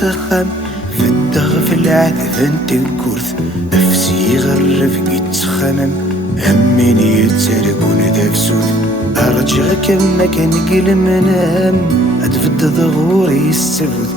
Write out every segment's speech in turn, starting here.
سخام فدغ في العذف انت كورث افسي غرف يتخمم هميني يتسرقون دفسوث ارجع كما كان قل منام ادفد ظهوري السفوث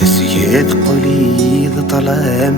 تسيد قليل طلام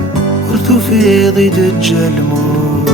ورثو في ضيد الجلموت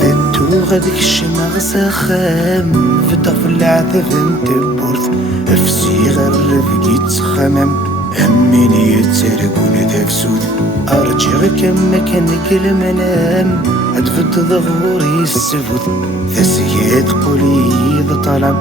ثنتو غدك الشماغ سخام فدغ في العذف انت بورث افسي غرف يتخمم هميني يتسرقون دفسوث ارجع كما كان قل منام ادفد ظهوري السفوث تسيد قليل طلام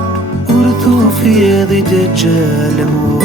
ورثو في ضيد الجلموت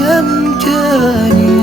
يا مكاني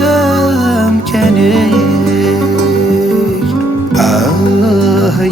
يا مكاني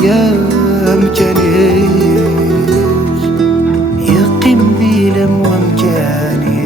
يا مكاني يقيم ذي لم ومكاني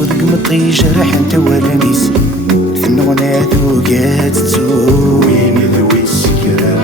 ذق مطي جرح انت ولا نيس في النغنى ذوقات تسوق وين ذوي السكرة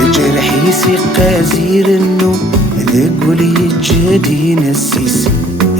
الجرح يسيق زير النو ذق ولي الجدي نسيس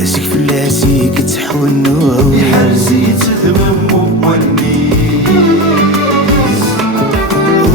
اسيك في اللاسيك تحونو يحرزي تذمم والنيس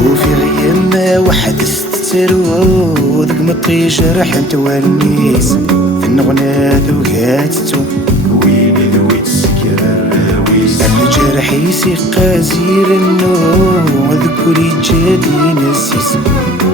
وفي غيما واحد ستترو ذق مطي جرح انت والنيس النغنى ذوقات تسوق وين ذوي السكرة الراويس الجرح يسيق زير النو ذكري جادي نسيس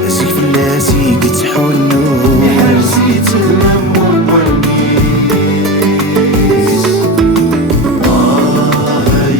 اسيك في اللاسيك تحونو يحرزي تذمم والنيس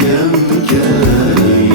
يا مكاني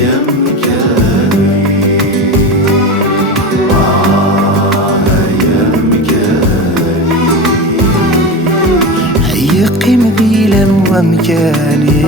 يا مكاني يقيم ذي لم ومكاني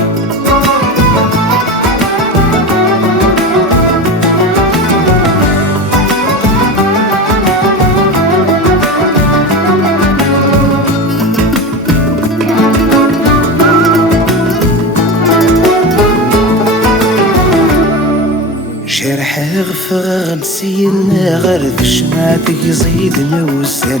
جرح غفر نسينا غرد شماتك يزيد نوسن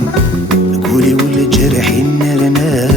قولي والجرح النرنا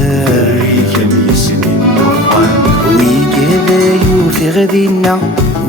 كم يسنين دخان ويقذا يوفي غذينا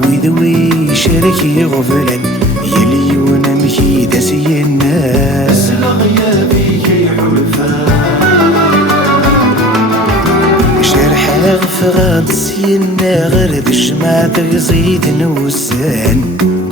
ويذوي شركي غفلا يليون مكيدة سينا سلغ يا بيك حلفان جرح غفر نسينا غرد شماتك يزيد نوسن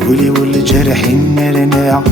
قولي والجرح النرنا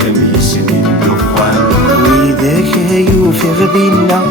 كم يسنين دخان وذاك يوفي غذينا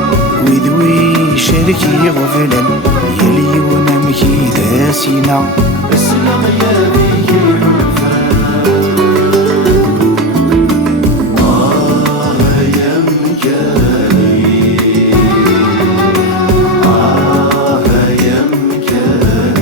وذوي شركي غفلا يليون مكيدة سينا سلغ يا بيك حلفان يا مكاني يا مكاني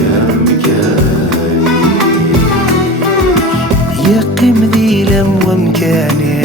يا مكاني يقيم ذي لم ومكاني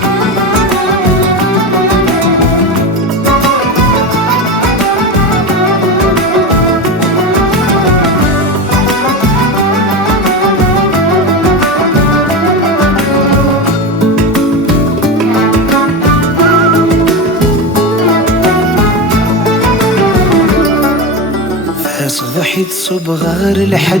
صبحت صبغار الحد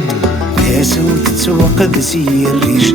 ناس وتتوقد سير الريش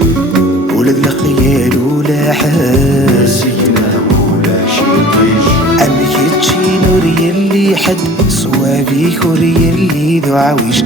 ولد الخيال ولا حاس سينا ولا شي طيش أمك تشينو وري اللي حد صوابيك وري اللي ذو عويش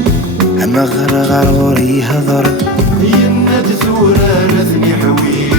أما غرغر غوري هضر يناد ثورة رثني حويش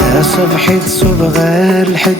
ذا صبحت صبغار الحد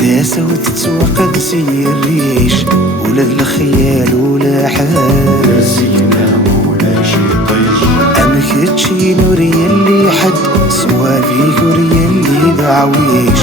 ذا سوت تسوق سي الريش ولا الخيال ولا حال سينا ولا شي طيش أمكتشي نوري اللي حد صوابيك وري اللي ذو عويش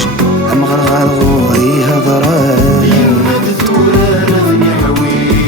أما غرغر غوري هضران يناد ثورة رثني حويش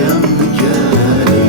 يا مكاني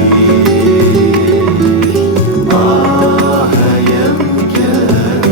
يا مكاني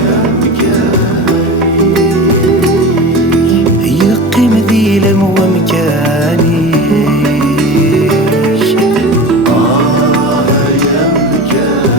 يا مكاني يقيم ذي لم ومكاني يا مكاني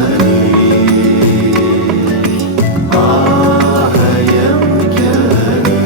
يا مكاني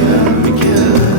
يا مكاني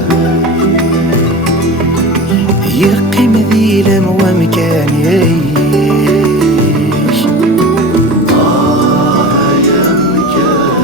يقيم ذي لم ومكاني يا مكاني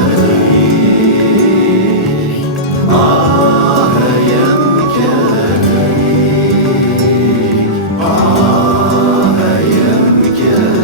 يا مكاني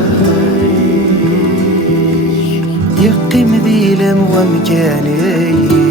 يقيم ذي لم ومكاني